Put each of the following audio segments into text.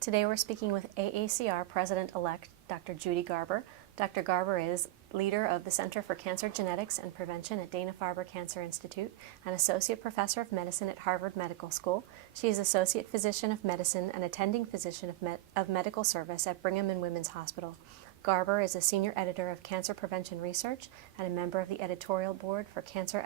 Today we're speaking with AACR President-elect Dr. Judy Garber. Dr. Garber is leader of the Center for Cancer Genetics and Prevention at Dana-Farber Cancer Institute, an associate professor of medicine at Harvard Medical School. She is associate physician of medicine and attending physician of medical service at Brigham and Women's Hospital. Garber is a senior editor of Cancer Prevention Research and a member of the editorial board for Cancer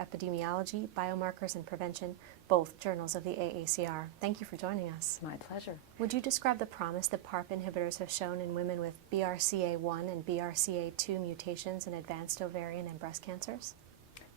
Epidemiology, Biomarkers, and Prevention, both journals of the AACR. Thank you for joining us. My pleasure. Would you describe the promise that PARP inhibitors have shown in women with BRCA1 and BRCA2 mutations in advanced ovarian and breast cancers?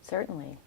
Certainly.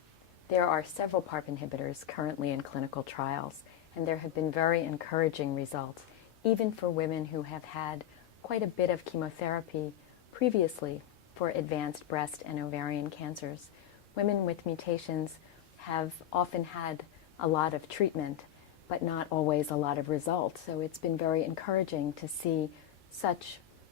There are several PARP inhibitors currently in clinical trials, and there have been very encouraging results, even for women who have had quite a bit of chemotherapy previously for advanced breast and ovarian cancers. Women with mutations have often had a lot of treatment, but not always a lot of results. So it's been very encouraging to see such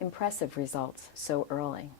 impressive results so early.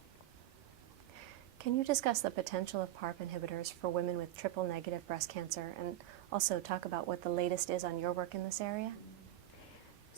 Can you discuss the potential of PARP inhibitors for women with triple-negative breast cancer, and also talk about what the latest is on your work in this area?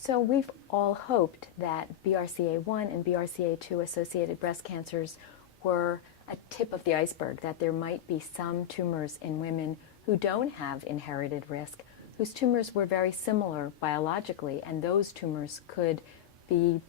So we've all hoped that BRCA1 and BRCA2 associated breast cancers were a tip of the iceberg, that there might be some tumors in women who don't have inherited risk, whose tumors were very similar biologically, and those tumors could be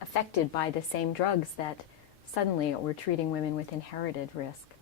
affected by the same drugs that suddenly were treating women with inherited risk.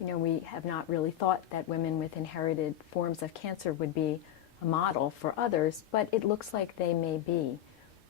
You know, we have not really thought that women with inherited forms of cancer would be a model for others, but it looks like they may be.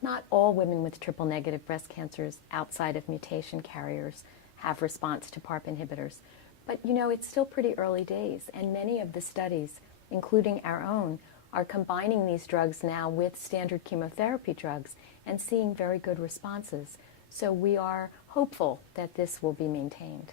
Not all women with triple-negative breast cancers outside of mutation carriers have response to PARP inhibitors. But you know, it's still pretty early days, and many of the studies, including our own, are combining these drugs now with standard chemotherapy drugs and seeing very good responses. So we are hopeful that this will be maintained.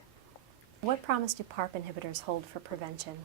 What promise do PARP inhibitors hold for prevention?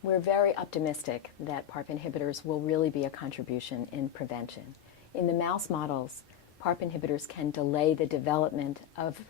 We're very optimistic that PARP inhibitors will really be a contribution in prevention. In the mouse models, PARP inhibitors can delay the development of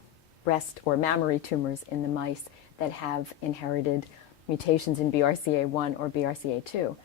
breast or mammary tumors in the mice that have inherited mutations in BRCA1 or BRCA2.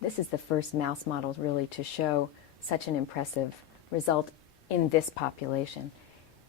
This is the first mouse model really to show such an impressive result in this population.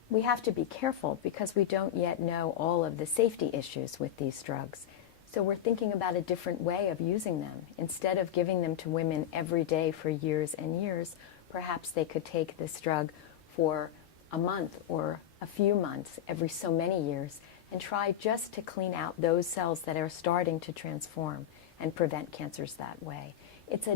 We have to be careful because we don't yet know all of the safety issues with these drugs. So we're thinking about a different way of using them. Instead of giving them to women every day for years and years, perhaps they could take this drug for a month or a few months every so many years and try just to clean out those cells that are starting to transform and prevent cancers that way. It's a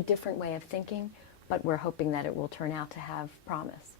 different way of thinking, but we're hoping that it will turn out to have promise.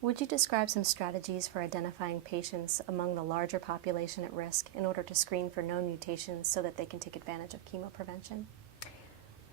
Would you describe some strategies for identifying patients among the larger population at risk in order to screen for known mutations so that they can take advantage of chemoprevention?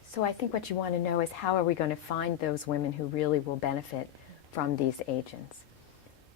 So I think what you want to know is, how are we going to find those women who really will benefit from these agents?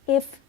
If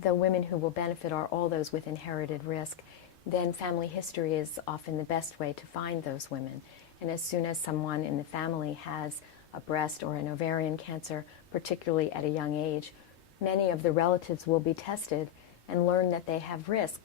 the women who will benefit are all those with inherited risk, then family history is often the best way to find those women. And as soon as someone in the family has a breast or an ovarian cancer, particularly at a young age, many of the relatives will be tested and learn that they have risk.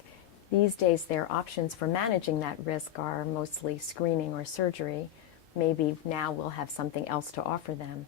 These days, their options for managing that risk are mostly screening or surgery. Maybe now we'll have something else to offer them.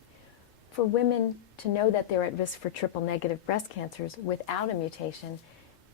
For women to know that they're at risk for triple-negative breast cancers without a mutation,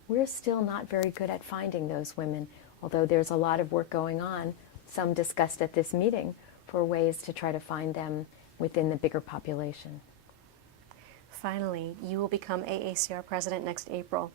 we're still not very good at finding those women, although there's a lot of work going on, some discussed at this meeting, for ways to try to find them within the bigger population. Finally, you will become AACR president next April.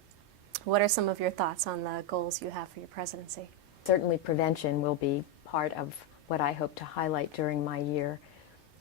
What are some of your thoughts on the goals you have for your presidency? Certainly prevention will be part of what I hope to highlight during my year.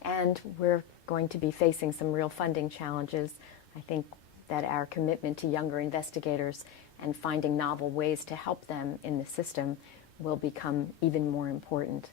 And we're going to be facing some real funding challenges. I think that our commitment to younger investigators and finding novel ways to help them in the system will become even more important.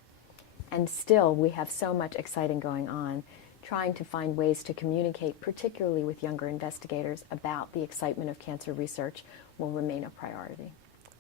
And still, we have so much exciting going on. Trying to find ways to communicate, particularly with younger investigators, about the excitement of cancer research will remain a priority.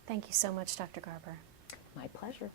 Thank you so much, Dr. Garber. My pleasure.